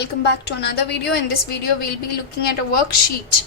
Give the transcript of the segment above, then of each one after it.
welcome back to another video. In this video we'll be looking at a worksheet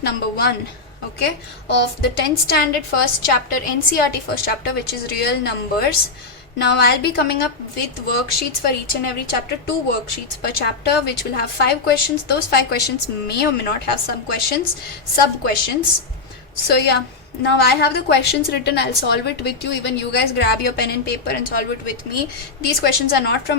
number 1, okay, of the 10th standard first chapter, NCERT first chapter, which is real numbers. Now I'll be coming up with worksheets for each and every chapter, 2 worksheets per chapter, which will have 5 questions. Those 5 questions may or may not have some questions, sub questions. So yeah, now I have the questions written. I'll solve it with you. Even you guys grab your pen and paper and solve it with me. These questions are not from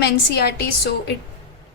NCERT, so it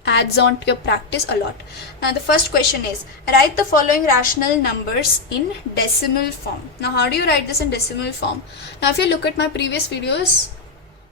adds on to your practice a lot. Now the first question is, write the following rational numbers in decimal form. Now how do you write this in decimal form? Now if you look at my previous videos,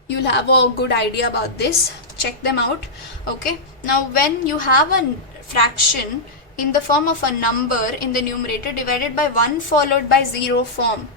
you'll have a good idea about this. Check them out. Okay, now when you have a fraction in the form of a number in the numerator divided by 1 followed by 0 form,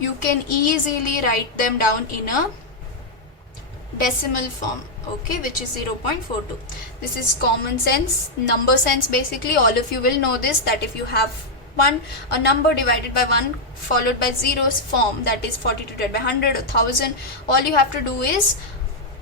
you can easily write them down in a decimal form, okay, which is 0.42. This is common sense, number sense. Basically all of you will know this, that if you have a number divided by 1 followed by 0's form, that is 42 divided by 100 or 1000, all you have to do is,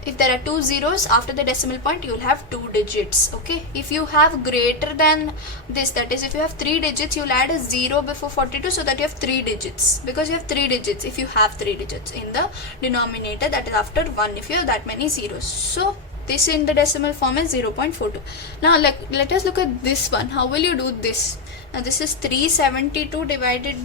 if there are 2 zeros after the decimal point, you will have 2 digits. Okay, if you have greater than this, that is if you have 3 digits, you will add a 0 before 42 so that you have 3 digits, because you have 3 digits if you have 3 digits in the denominator, that is after 1 if you have that many zeros. So this in the decimal form is 0.42. Now let us look at this one. How will you do this? Now this is 372 divided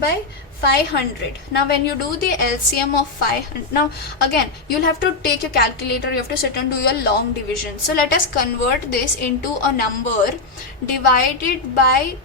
by 500. Now when you do the LCM of 500, now again you'll have to take your calculator, you have to sit and do your long division. So let us convert this into a number divided by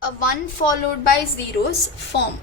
a 1 followed by zeros form.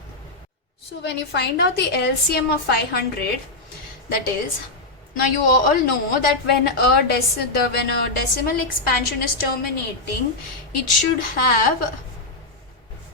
So when you find out the LCM of 500, that is, now you all know that when a decimal expansion is terminating, it should have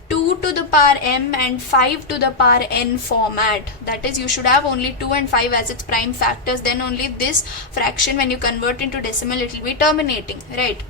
2 to the power m and 5 to the power n format. That is, you should have only 2 and 5 as its prime factors. Then only this fraction, when you convert into decimal, it will be terminating, right?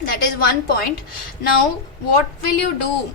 That is one point. Now what will you do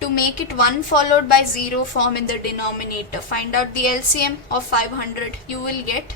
to make it 1 followed by 0 form in the denominator? Find out the LCM of 500. You will get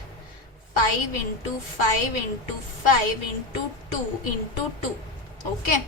5 into 5 into 5 into 2 into 2. Okay,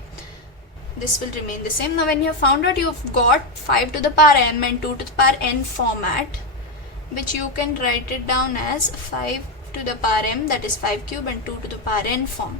this will remain the same. Now when you have found out, you have got 5 to the power m and 2 to the power n format, which you can write it down as 5 to the power m, that is 5 cube, and 2 to the power n form.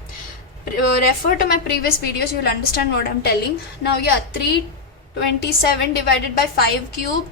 Refer to my previous videos, you will understand what I am telling. Now yeah, 327 divided by 5 cube,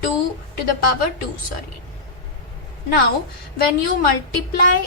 2 to the power 2, sorry. Now when you multiply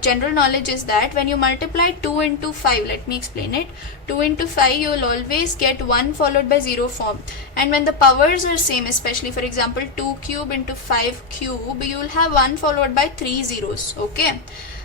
general knowledge is that when you multiply 2 into 5, let me explain it. 2 into 5, you will always get 1 followed by 0 form, and when the powers are same, especially for example 2 cube into 5 cube, you will have 1 followed by 3 zeros. Okay,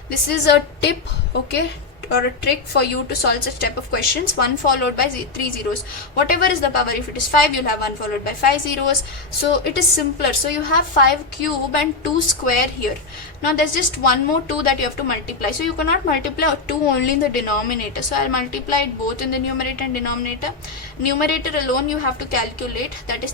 this is a tip, okay, or a trick for you to solve such type of questions. 1 followed by 3 zeros, whatever is the power. If it is 5, you'll have 1 followed by 5 zeros, so it is simpler. So you have 5 cube and 2 square here. Now there's just one more 2 that you have to multiply, so you cannot multiply 2 only in the denominator, so I'll multiply it both in the numerator and denominator. Numerator alone you have to calculate, that is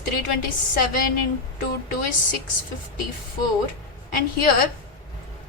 327 into 2 is 654, and here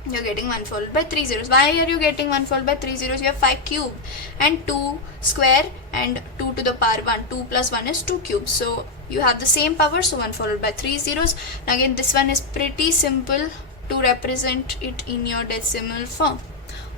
you're getting 1 followed by 3 zeros. Why are you getting 1 followed by 3 zeros? You have 5 cube and 2 square and 2 to the power 1. 2 plus 1 is 2 cube. So you have the same power, so 1 followed by 3 zeros. Now again, this one is pretty simple to represent it in your decimal form.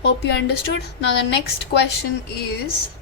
Hope you understood. Now the next question is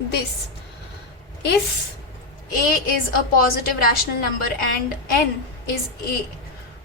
this. If a is a positive rational number and n is a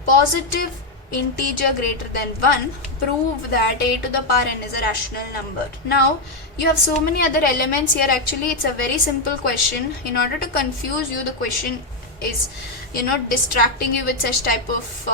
positive integer greater than 1, prove that a to the power n is a rational number. Now you have so many other elements here. Actually it's a very simple question. In order to confuse you, the question is, you know, distracting you with such type of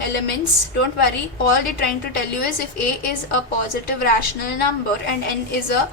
elements. Don't worry, all they're trying to tell you is, if a is a positive rational number and n is a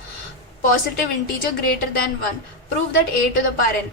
positive integer greater than 1, prove that a to the power n.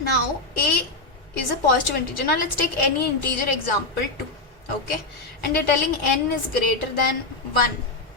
Now a is a positive integer. Now let's take any integer, example 2, okay, and they're telling n is greater than 1.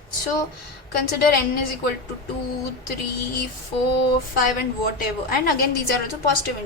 So consider n is equal to 2, 3, 4, 5 and whatever, and again these are also positive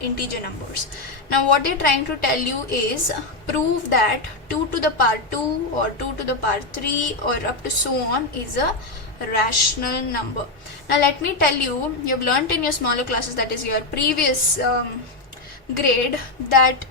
integer numbers. Now what they're trying to tell you is prove that 2 to the power 2 or 2 to the power 3 or up to so on is a rational number. Now let me tell you, you've learnt in your smaller classes, that is your previous grade, that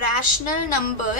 rational number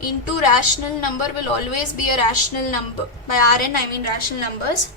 into rational number will always be a rational number. By Rn I mean rational numbers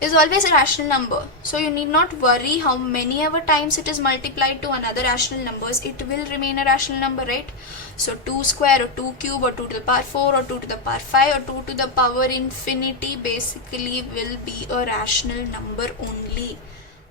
is always a rational number. So you need not worry how many ever times it is multiplied to another rational numbers, it will remain a rational number, right? So 2 square or 2 cube or 2 to the power 4 or 2 to the power 5 or 2 to the power infinity basically will be a rational number only.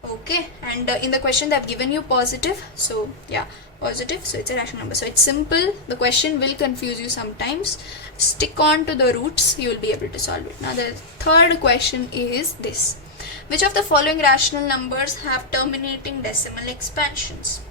Okay, and in the question they have given you positive, so yeah, positive, so it's a rational number. So it's simple. The question will confuse you sometimes. Stick on to the roots, you will be able to solve it. Now the third question is this: which of the following rational numbers have terminating decimal expansions?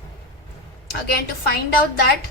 Again, to find out that,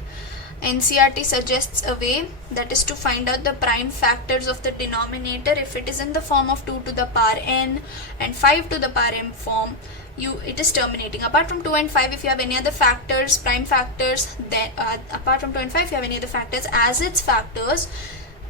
NCERT suggests a way, that is to find out the prime factors of the denominator. If it is in the form of 2 to the power n and 5 to the power m form, it is terminating. Apart from 2 and 5, if you have any other factors, prime factors, then apart from 2 and 5, if you have any other factors as its factors,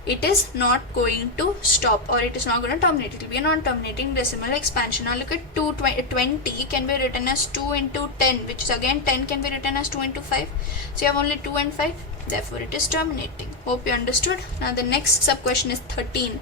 it is not going to stop, or it is not going to terminate. It will be a non-terminating decimal expansion. Now look at 20 can be written as 2 into 10, which is again 10 can be written as 2 into 5. So you have only 2 and 5, therefore it is terminating. Hope you understood. Now the next sub question is 13.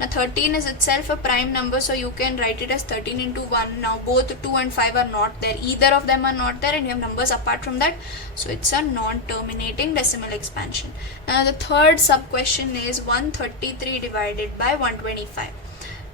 Now 13 is itself a prime number, so you can write it as 13 into 1. Now both 2 and 5 are not there, either of them are not there, and you have numbers apart from that, so it's a non-terminating decimal expansion. Now the third sub question is 133 divided by 125.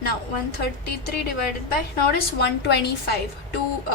Now 133 divided by, now it is 125.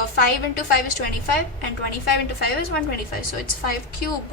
5 into 5 is 25 and 25 into 5 is 125, so it's 5 cube.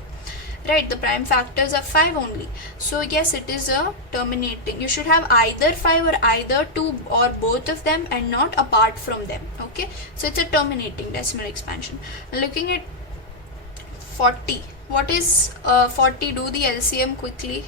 Right, the prime factors are 5 only. So yes, it is a terminating. You should have either 5 or either 2 or both of them and not apart from them. Okay, so it's a terminating decimal expansion. Looking at 40. What is 40? Do the LCM quickly.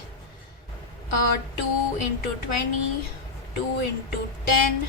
2 into 20, 2 into 10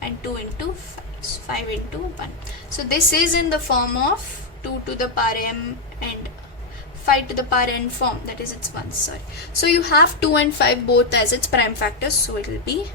and 2 into 5. 5 into 1. So this is in the form of 2 to the power m and 5 to the power n form, that is its 1, sorry. So you have 2 and 5 both as its prime factors, so it will be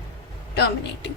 terminating.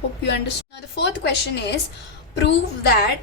Hope you understand. Now the fourth question is, prove that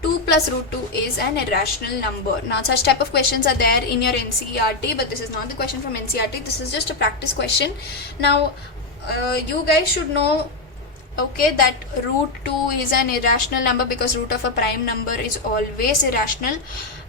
2 plus root 2 is an irrational number. Now such type of questions are there in your NCERT, but this is not the question from NCERT, this is just a practice question. Now you guys should know, okay, that root 2 is an irrational number because root of a prime number is always irrational.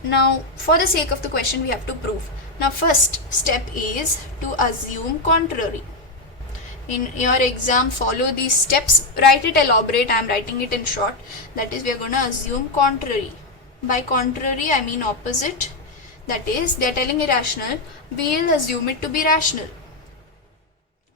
Now for the sake of the question we have to prove. Now first step is to assume contrary. In your exam, follow these steps, write it elaborate, I am writing it in short. That is, we are going to assume contrary. By contrary I mean opposite, that is, they are telling irrational, we will assume it to be rational.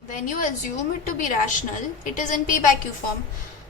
When you assume it to be rational, it is in P by Q form.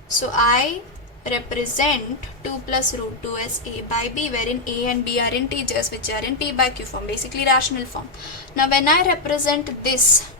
So I represent 2 plus root 2 as A by B, wherein A and B are integers which are in P by Q form, basically rational form. Now when I represent this,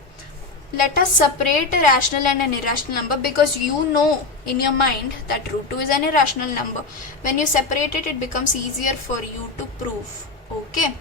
let us separate a rational and an irrational number, because you know in your mind that root 2 is an irrational number. When you separate it, it becomes easier for you to prove. Okay.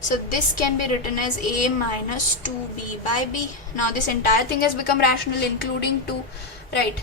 So this can be written as A minus 2B by B. Now this entire thing has become rational including 2, right?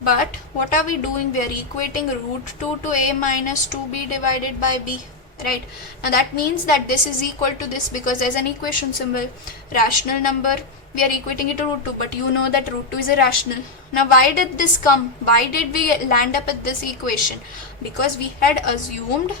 But what are we doing? We are equating root 2 to A minus 2B divided by B, right? Now that means that this is equal to this because there's an equation symbol. Rational number, we are equating it to root 2, but you know that root 2 is irrational. Now why did this come? Why did we land up at this equation? Because we had assumed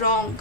wrong.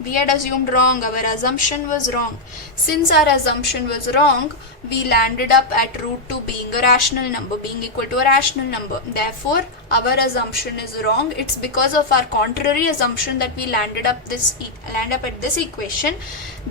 We had assumed wrong, our assumption was wrong. Since our assumption was wrong, we landed up at root 2 being a rational number, being equal to a rational number. Therefore, our assumption is wrong. It's because of our contrary assumption that we landed up at this equation.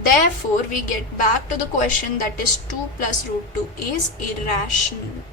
Therefore, we get back to the question, that is 2 plus root 2 is irrational.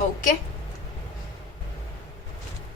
Okay.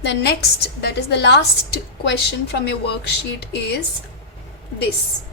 The next, that is the last question from your worksheet, is this.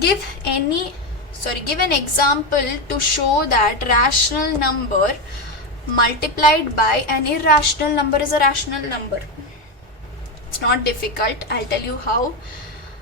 Give any give an example to show that rational number multiplied by an irrational number is a rational number. It's not difficult. I'll tell you how.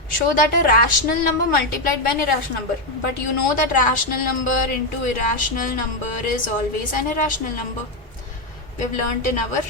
Show that a rational number multiplied by an irrational number. But you know that rational number into irrational number is always an irrational number. We've learnt in our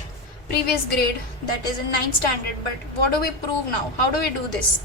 previous grade, that is in 9th standard. But what do we prove now? How do we do this?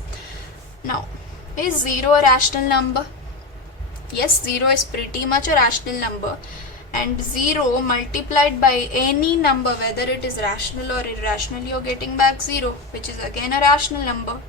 Now, is 0 a rational number? Yes, 0 is pretty much a rational number. And 0 multiplied by any number, whether it is rational or irrational, you're getting back 0, which is again a rational number.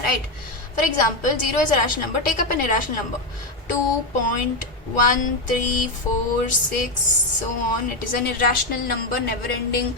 Right? For example, 0 is a rational number. Take up an irrational number. 2.1346, so on. It is an irrational number, never ending,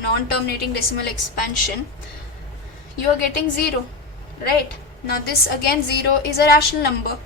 non-terminating decimal expansion. You are getting 0. Right? Now this again 0 is a rational number.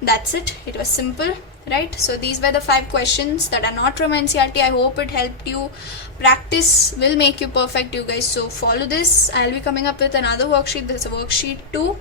That's it. It was simple. Right? So these were the 5 questions that are not from NCERT. I hope it helped you. Practice will make you perfect, you guys. So follow this. I'll be coming up with another worksheet. This is a worksheet 2.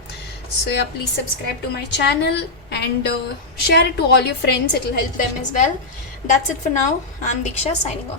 So yeah, please subscribe to my channel and share it to all your friends. It will help them as well. That's it for now. I'm Diksha signing off.